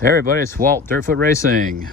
Hey everybody, it's Walt, Dirtfoot Racing.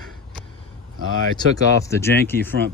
I took off the janky front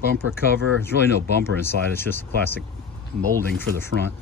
bumper cover. There's really no bumper inside, it's just a plastic molding for the front.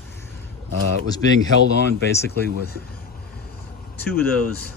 It was being held on basically with two of those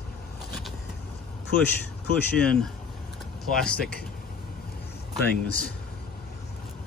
push-in plastic things.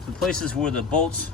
The places where the bolts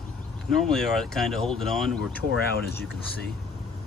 normally are that kind of hold it on were tore out, as you can see,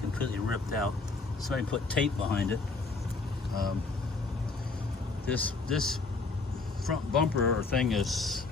completely ripped out. So I put tape behind it. This front bumper or thing has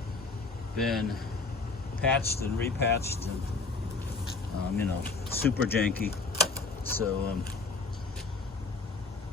been patched and repatched and you know, super janky. So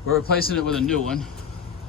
we're replacing it with a new one,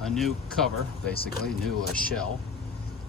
a new cover, basically new shell,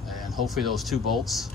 and hopefully those two bolts,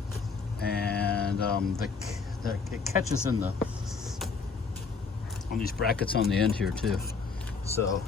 and it catches in on these brackets on the end here too. So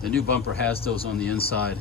the new bumper has those on the inside,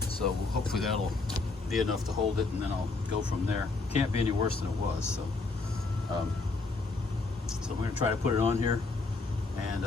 so hopefully that'll be enough to hold it, and then I'll go from there. Can't be any worse than it was. So so we're gonna try to put it on here. And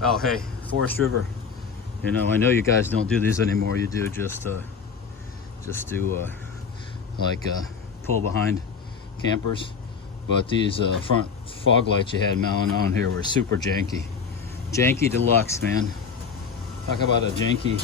oh hey, Forest River, you know, I know you guys don't do these anymore. You do just do like pull behind campers, but these front fog lights you had mounted on here were super janky deluxe, man. Talk about a janky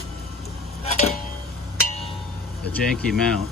mount.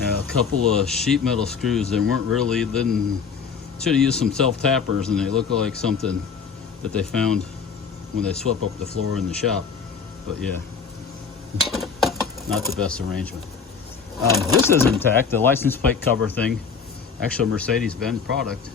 A couple of sheet metal screws that weren't really, should have used some self-tappers, and they look like something that they found when they swept up the floor in the shop. But yeah, not the best arrangement. This is intact, the license plate cover thing, actually a Mercedes-Benz product.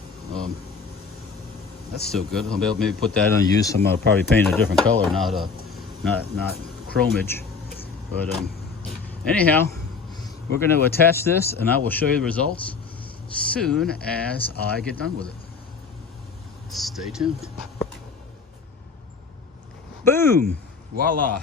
That's still good. I'll be able to maybe put that on use. I'm gonna probably paint a different color, not chromage. But anyhow, we're going to attach this, and I will show you the results soon as I get done with it. Stay tuned. Boom! Voila!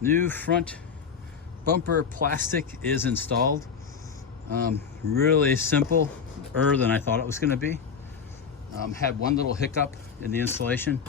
New front bumper plastic is installed. Really simple, than I thought it was going to be. Had one little hiccup in the installation.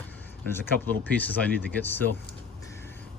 There's a couple little pieces I need to get still.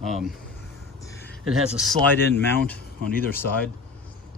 It has a slide-in mount on either side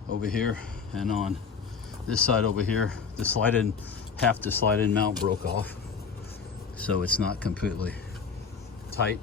over here, and on this side over here, half the slide-in mount broke off, so it's not completely tight.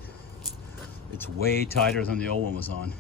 It's way tighter than the old one was on,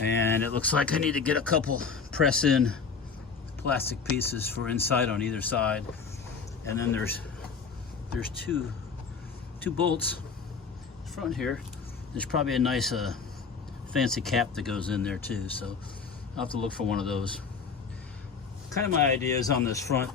and it looks like I need to get a couple press-in plastic pieces for inside on either side. And then there's two bolts front here. There's probably a nice fancy cap that goes in there too, so I'll have to look for one of those. Kind of my ideas on this front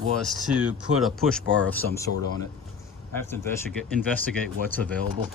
was to put a push bar of some sort on it. I have to investigate what's available.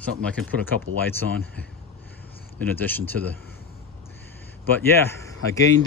Something I can put a couple lights on in addition to the, but yeah, I gained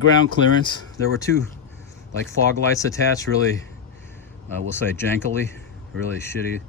ground clearance. There were two like fog lights attached, really, we'll say jankily, really shitty.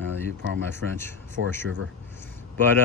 You pardon my French, Forest River. But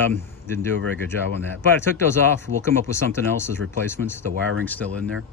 didn't do a very good job on that. But I took those off. We'll come up with something else as replacements. The wiring's still in there.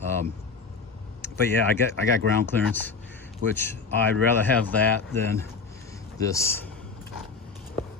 But yeah, I got ground clearance, which I'd rather have that than this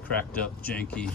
cracked up, janky,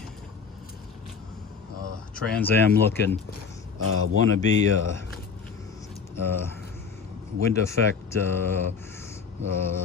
Trans Am looking wannabe wind effect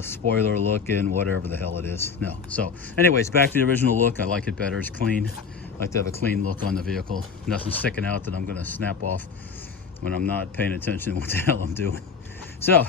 spoiler looking, whatever the hell it is. No. So anyways, back to the original look. I like it better. It's clean. I like to have a clean look on the vehicle. Nothing sticking out that I'm going to snap off when I'm not paying attention to what the hell I'm doing. So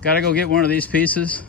got to go get one of these pieces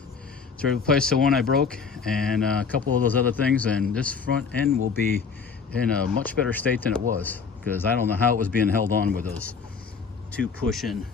to replace the one I broke, and a couple of those other things, and this front end will be in a much better state than it was, because I don't know how it was being held on with those two push-in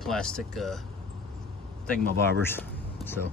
plastic thingamabobbers. So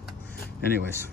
anyways,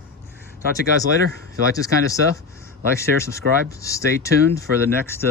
talk to you guys later. If you like this kind of stuff, like, share, subscribe. Stay tuned for the next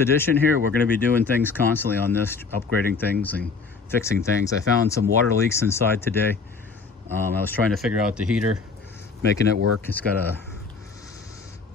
edition here. We're going to be doing things constantly on this, upgrading things and fixing things. I found some water leaks inside today. I was trying to figure out the heater, making it work. It's got a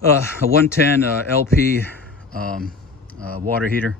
110 LP water heater,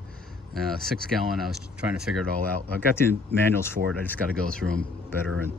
6 gallon. I was trying to figure it all out. I got the manuals for it. I just got to go through them better and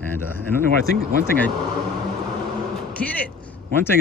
And I think one thing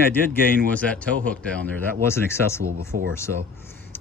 I did gain was that tow hook down there. That wasn't accessible before, so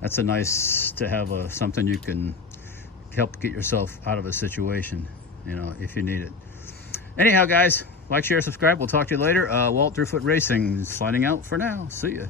that's a nice to have something you can help get yourself out of a situation, you know, if you need it. Anyhow, guys, like, share, subscribe. We'll talk to you later. Walt Deerfoot Racing signing out for now. See ya.